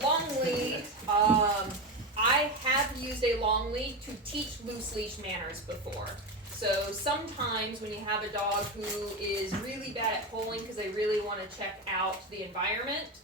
long lead, I have used a long lead to teach loose leash manners before. So sometimes when you have a dog who is really bad at pulling because they really want to check out the environment,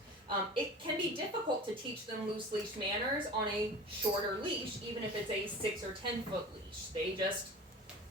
it can be difficult to teach them loose leash manners on a shorter leash, even if it's a 6 or 10 foot leash.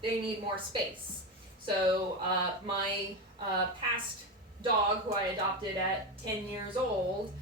They need more space. So my past dog who I adopted at 10 years old,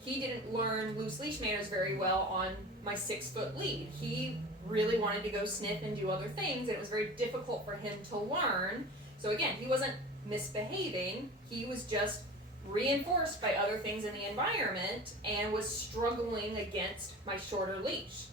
he didn't learn loose leash manners very well on my 6 foot lead. He really wanted to go sniff and do other things, and it was very difficult for him to learn. So again, he wasn't misbehaving, he was just reinforced by other things in the environment and was struggling against my shorter leash.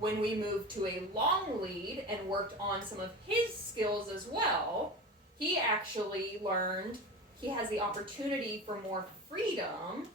When we moved to a long lead and worked on some of his skills as well, he actually learned he has the opportunity for more freedom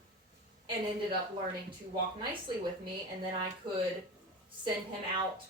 and ended up learning to walk nicely with me, and then I could send him out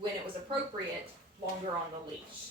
when it was appropriate, longer on the leash.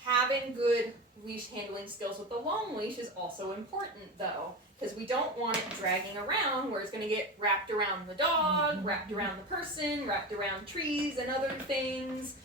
Having good leash handling skills with the long leash is also important though, because we don't want it dragging around where it's going to get wrapped around the dog, wrapped around the person, wrapped around trees and other things.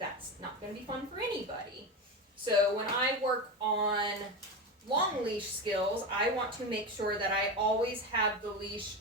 That's not going to be fun for anybody. So when I work on long leash skills, I want to make sure that I always have the leash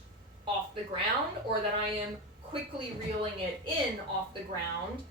off the ground or that I am quickly reeling it in off the ground.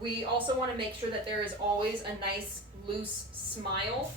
We also want to make sure that there is always a nice loose smile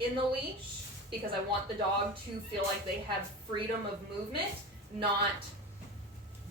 in the leash because I want the dog to feel like they have freedom of movement, not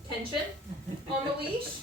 tension on the leash.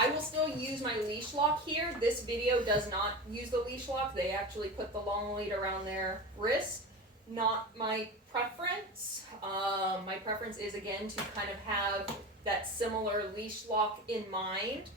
I will still use my leash lock here. This video does not use the leash lock. They actually put the long lead around their wrist. Not my preference. My preference is again to kind of have that similar leash lock in mind.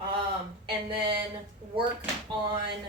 And then work on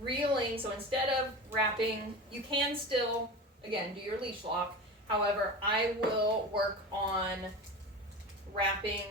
reeling. So instead of wrapping, you can still, again, do your leash lock. However, I will work on wrapping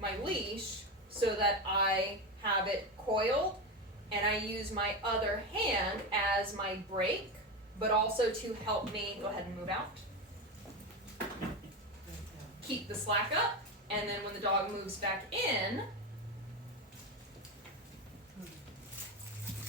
my leash so that I have it coiled and I use my other hand as my brake, but also to help me, go ahead and move out, keep the slack up, and then when the dog moves back in,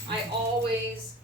I always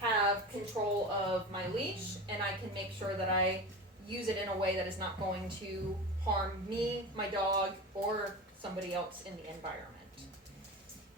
have control of my leash and I can make sure that I use it in a way that is not going to harm me, my dog, or somebody else in the environment.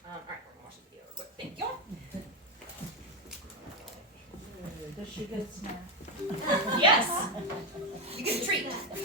Alright, we're gonna watch the video real quick. Thank you. Does she get a snack? Yes! You get a treat. It's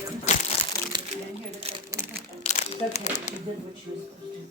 okay, she did what she was supposed to do.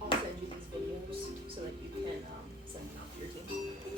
I'll send you these videos so that you can send them out to your team.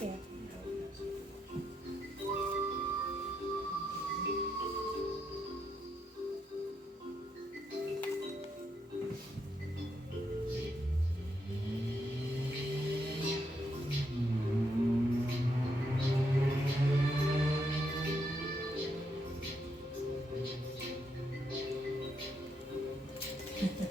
Yeah.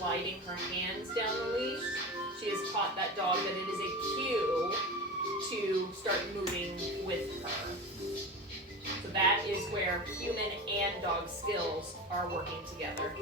sliding her hands down the leash, she has taught that dog that it is a cue to start moving with her. So that is where human and dog skills are working together.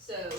So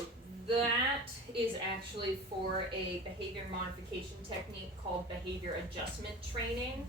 that is actually for a behavior modification technique called behavior adjustment training,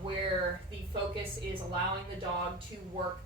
where the focus is allowing the dog to work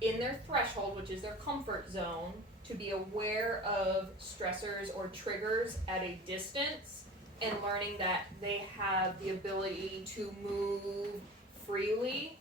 in their threshold, which is their comfort zone, to be aware of stressors or triggers at a distance, and learning that they have the ability to move freely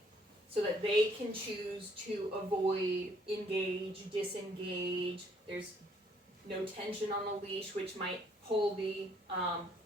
so that they can choose to avoid, engage, disengage. There's no tension on the leash, which might pull the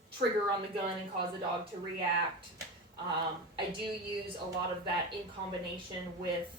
trigger on the gun and cause the dog to react. I do use a lot of that in combination with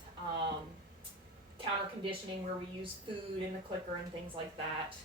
counter conditioning, where we use food in the clicker and things like that.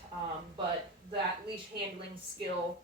But that leash handling skill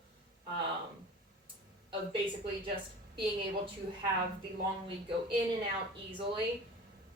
of basically just being able to have the long lead go in and out easily,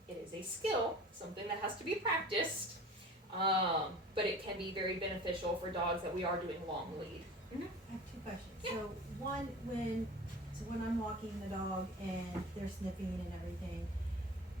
it is a skill, something that has to be practiced, but it can be very beneficial for dogs that we are doing long lead. I have two questions. Yeah. So one, when I'm walking the dog and they're sniffing and everything,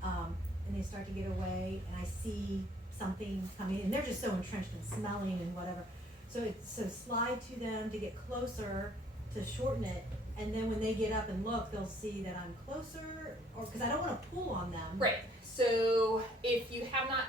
and they start to get away, and I see something coming, and they're just so entrenched in smelling and whatever. So slide to them to get closer to shorten it, and then when they get up and look, they'll see that I'm closer, or because I don't want to pull on them. Right. So if you have not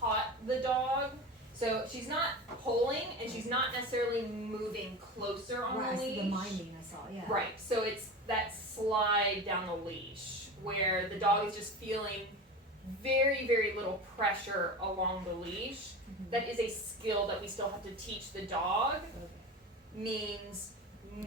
taught the dog, so she's not pulling and she's not necessarily moving closer on Right, the leash. the minding I saw, yeah. Right. So it's that slide down the leash where the dog is just feeling very, very little pressure along the leash. Mhm. That is a skill that we still have to teach the dog. Okay. Means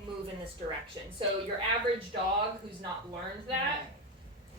move in this direction. So your average dog who's not learned that,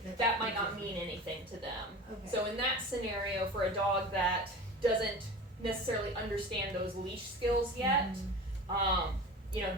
Right. that might not mean anything to them. Okay. So in that scenario, for a dog that doesn't necessarily understand those leash skills yet,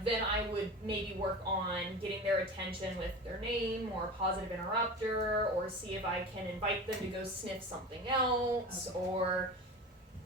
then I would maybe work on getting their attention with their name or a positive interrupter, or see if I can invite them to go sniff something else, Okay. or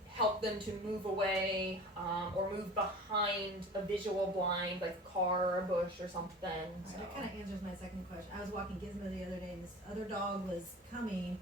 help them to move away, or move behind a visual blind, like a car or a bush or something. Alright, that kind of answers my second question. I was walking Gizmo the other day, and this other dog was coming,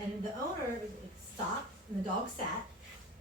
and the owner stopped, and the dog sat,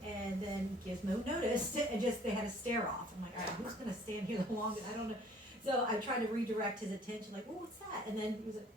and then Gizmo noticed, and they had a stare off. I'm like, all right, who's gonna stand here the longest? I don't know. So I tried to redirect his attention, like, oh, what's that? And then he was like,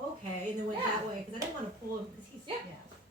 okay, and then went that way, because I didn't want to pull him, because he's, Yeah.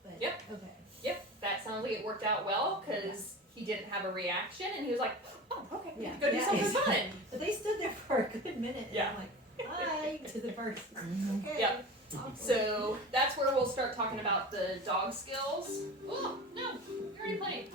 but, Yep. okay. Yep, that sounds like it worked out well, because he didn't have a reaction, and he was like, oh, okay, Yeah. go do Yeah. something fun. But they stood there for a good minute, and Yeah. I'm like, hi, to the person. Okay. Yep. awkward. So that's where we'll start talking about the dog skills. Oh, no, you're already playing.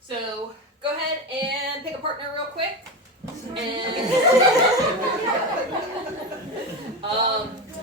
So go ahead and pick a partner real quick. And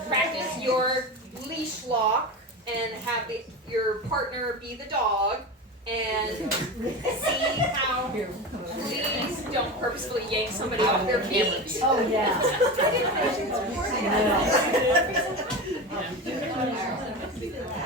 practice your leash lock and have your partner be the dog, and see how, please don't purposefully yank somebody off their feet. Oh, yeah.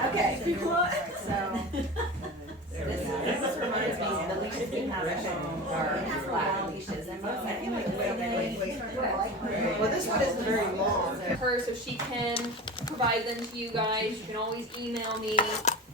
Okay, so this reminds me, the leashes we have at home are flat leashes, and most, I feel like Well, this one isn't very long. Her so she can provide them to you guys. You can always email me.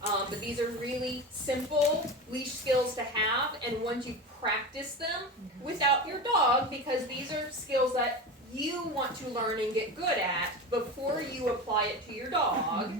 But these are really simple leash skills to have, and once you practice them without your dog, because these are skills that you want to learn and get good at before you apply it to your dog,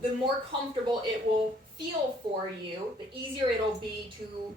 the more comfortable it will feel for you, the easier it'll be to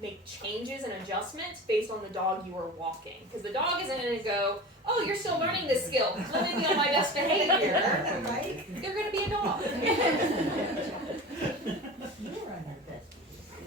make changes and adjustments based on the dog you are walking. Because the dog isn't going to go, oh, you're still learning this skill, let me be on my best behavior. Right? They're going to be a dog.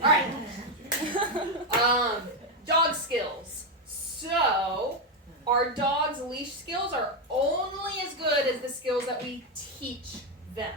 Alright. Dog skills. So, our dog's leash skills are only as good as the skills that we teach them.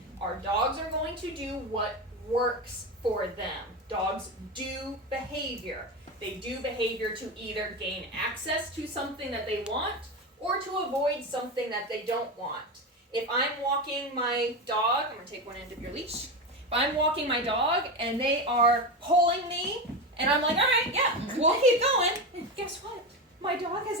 Our dogs are going to do what works for them. Dogs do behavior. They do behavior to either gain access to something that they want or to avoid something that they don't want. If I'm walking my dog, I'm going to take one end of your leash. If I'm walking my dog and they are pulling me, and I'm like, all right, yeah, we'll keep going. Guess what? My dog has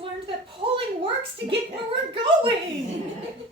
learned that pulling works to get where we're going.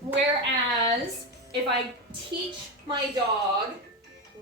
Whereas, if I teach my dog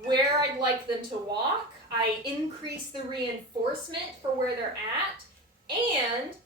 where I'd like them to walk, I increase the reinforcement for where they're at, and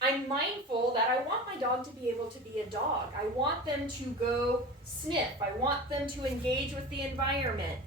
I'm mindful that I want my dog to be able to be a dog. I want them to go sniff. I want them to engage with the environment.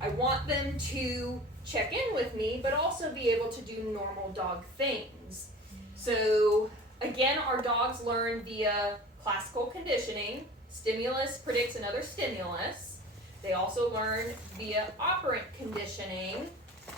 I want them to check in with me, but also be able to do normal dog things. So, again, our dogs learn via classical conditioning. Stimulus predicts another stimulus. They also learn via operant conditioning.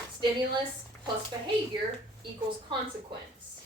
Stimulus plus behavior equals consequence.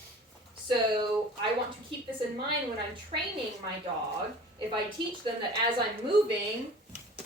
So I want to keep this in mind when I'm training my dog. If I teach them that as I'm moving,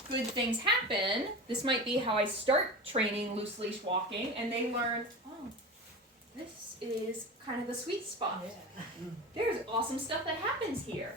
good things happen, this might be how I start training loose leash walking, and they learn, oh, this is kind of the sweet spot. There's awesome stuff that happens here.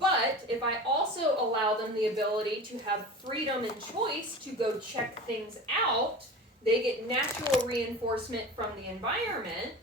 But if I also allow them the ability to have freedom and choice to go check things out, they get natural reinforcement from the environment.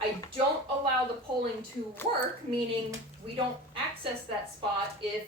I don't allow the pulling to work, meaning we don't access that spot if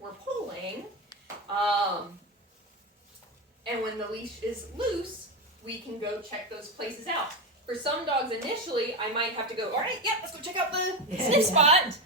we're pulling. And when the leash is loose, we can go check those places out. For some dogs initially, I might have to go, all right, yeah, let's go check out the sniff spot.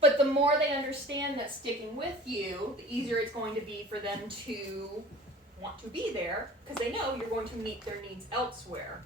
But the more they understand that sticking with you, the easier it's going to be for them to want to be there, because they know you're going to meet their needs elsewhere.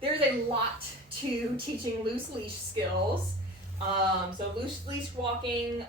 There's a lot to teaching loose leash skills. So loose leash walking,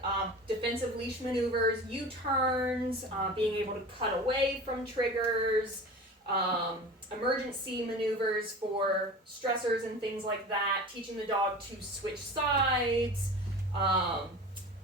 defensive leash maneuvers, U-turns, being able to cut away from triggers, emergency maneuvers for stressors and things like that, teaching the dog to switch sides.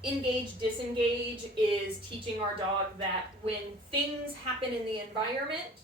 Engage, disengage is teaching our dog that when things happen in the environment,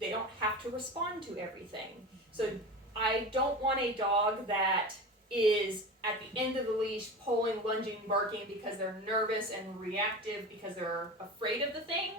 they don't have to respond to everything. So I don't want a dog that is at the end of the leash pulling, lunging, barking because they're nervous and reactive because they're afraid of the thing.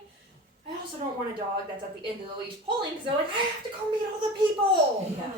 I also don't want a dog that's at the end of the leash pulling because they're like, I have to go meet all the people. Yeah.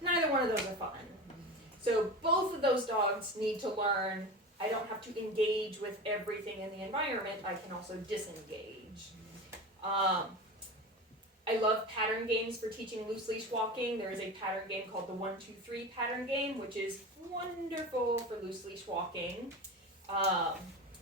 Neither one of those are fun. So both of those dogs need to learn I don't have to engage with everything in the environment. I can also disengage. I love pattern games for teaching loose leash walking. There is a pattern game called the 1, 2, 3 pattern game, which is wonderful for loose leash walking.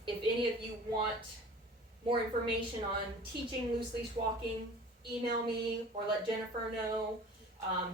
If any of you want more information on teaching loose leash walking, email me or let Jennifer know.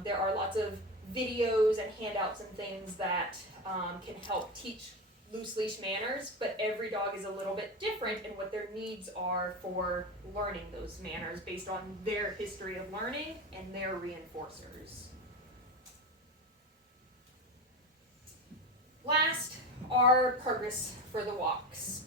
There are lots of videos and handouts and things that can help teach loose leash manners, but every dog is a little bit different in what their needs are for learning those manners based on their history of learning and their reinforcers. Last, our purpose for the walks.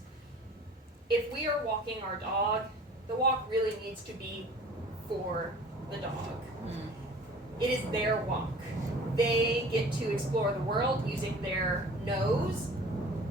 If we are walking our dog, the walk really needs to be for the dog. It is their walk. They get to explore the world using their nose.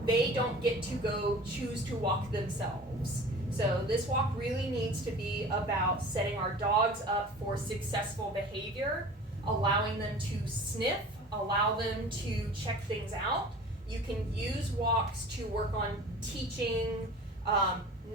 They don't get to go choose to walk themselves. So this walk really needs to be about setting our dogs up for successful behavior, allowing them to sniff, allow them to check things out. You can use walks to work on teaching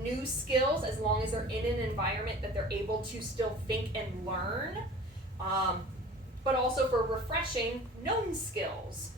new skills as long as they're in an environment that they're able to still think and learn, but also for refreshing known skills.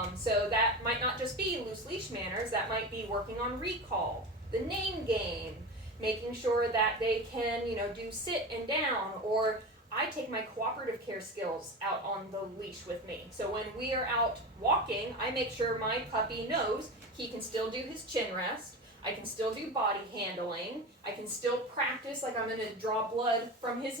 So that might not just be loose leash manners, that might be working on recall, the name game, making sure that they can, do sit and down, or I take my cooperative care skills out on the leash with me. So when we are out walking, I make sure my puppy knows he can still do his chin rest, I can still do body handling, I can still practice like I'm gonna draw blood from his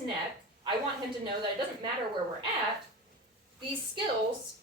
neck. I want him to know that it doesn't matter where we're at, these skills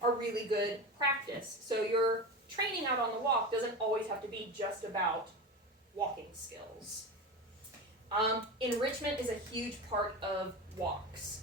are really good practice. So your training out on the walk doesn't always have to be just about walking skills. Enrichment is a huge part of walks.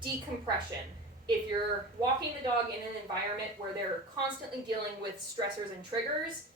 Decompression. If you're walking the dog in an environment where they're constantly dealing with stressors and triggers,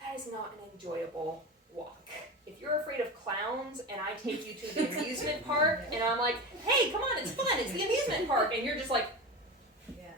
that is not an enjoyable walk. If you're afraid of clowns and I take you to the amusement park and I'm like, hey, come on, it's fun, it's the amusement park, and you're just like,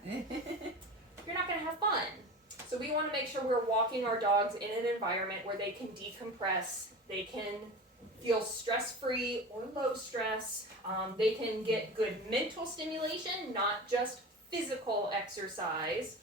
you're not gonna have fun. So we wanna make sure we're walking our dogs in an environment where they can decompress, they can feel stress-free or low stress, they can get good mental stimulation, not just physical exercise.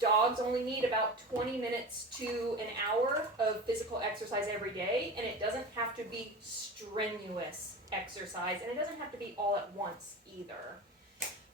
Dogs only need about 20 minutes to an hour of physical exercise every day, and it doesn't have to be strenuous exercise, and it doesn't have to be all at once either.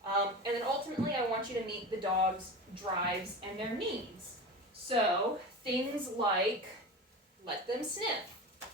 And then ultimately, I want you to meet the dog's drives and their needs. So things like, let them sniff.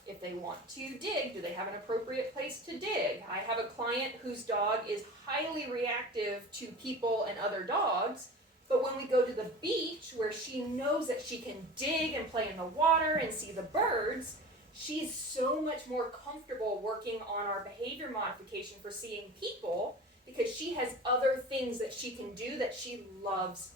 If they want to dig, do they have an appropriate place to dig? I have a client whose dog is highly reactive to people and other dogs, but when we go to the beach where she knows that she can dig and play in the water and see the birds, she's so much more comfortable working on our behavior modification for seeing people because she has other things that she can do that she loves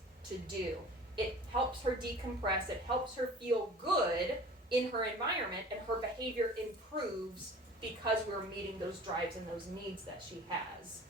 to do. It helps her decompress, it helps her feel good in her environment, and her behavior improves because we're meeting those drives and those needs that she has.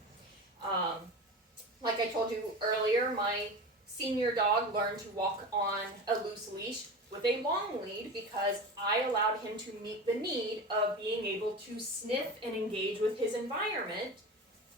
Like I told you earlier, my senior dog learned to walk on a loose leash with a long lead because I allowed him to meet the need of being able to sniff and engage with his environment.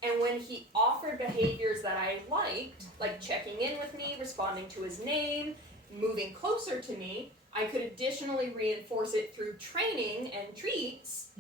And when he offered behaviors that I liked, like checking in with me, responding to his name, moving closer to me, I could additionally reinforce it through training and treats,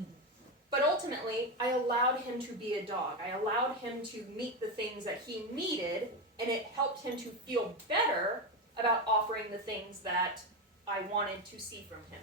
but ultimately, I allowed him to be a dog. I allowed him to meet the things that he needed, and it helped him to feel better about offering the things that I wanted to see from him.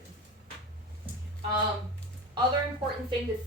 Other important thing to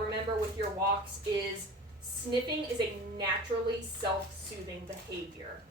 remember with your walks is sniffing is a naturally self-soothing behavior.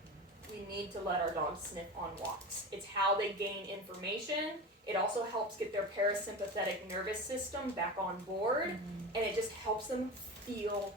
We need to let our dogs sniff on walks. It's how they gain information. It also helps get their parasympathetic nervous system back on board, and it just helps them feel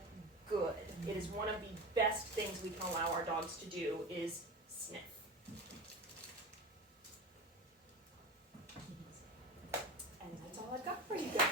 good. It is one of the best things we can allow our dogs to do is sniff. And that's all I've got for you guys.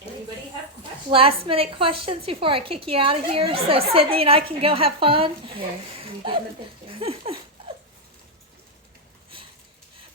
Anybody have questions? Last minute questions before I kick you out of here so Sydney and I can go have fun. Here, you get in the picture.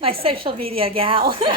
My social media gal. And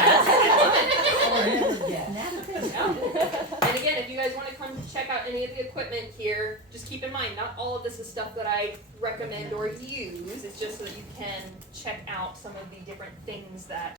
again, if you guys want to come check out any of the equipment here, just keep in mind, not all of this is stuff that I recommend or use. It's just so that you can check out some of the different things that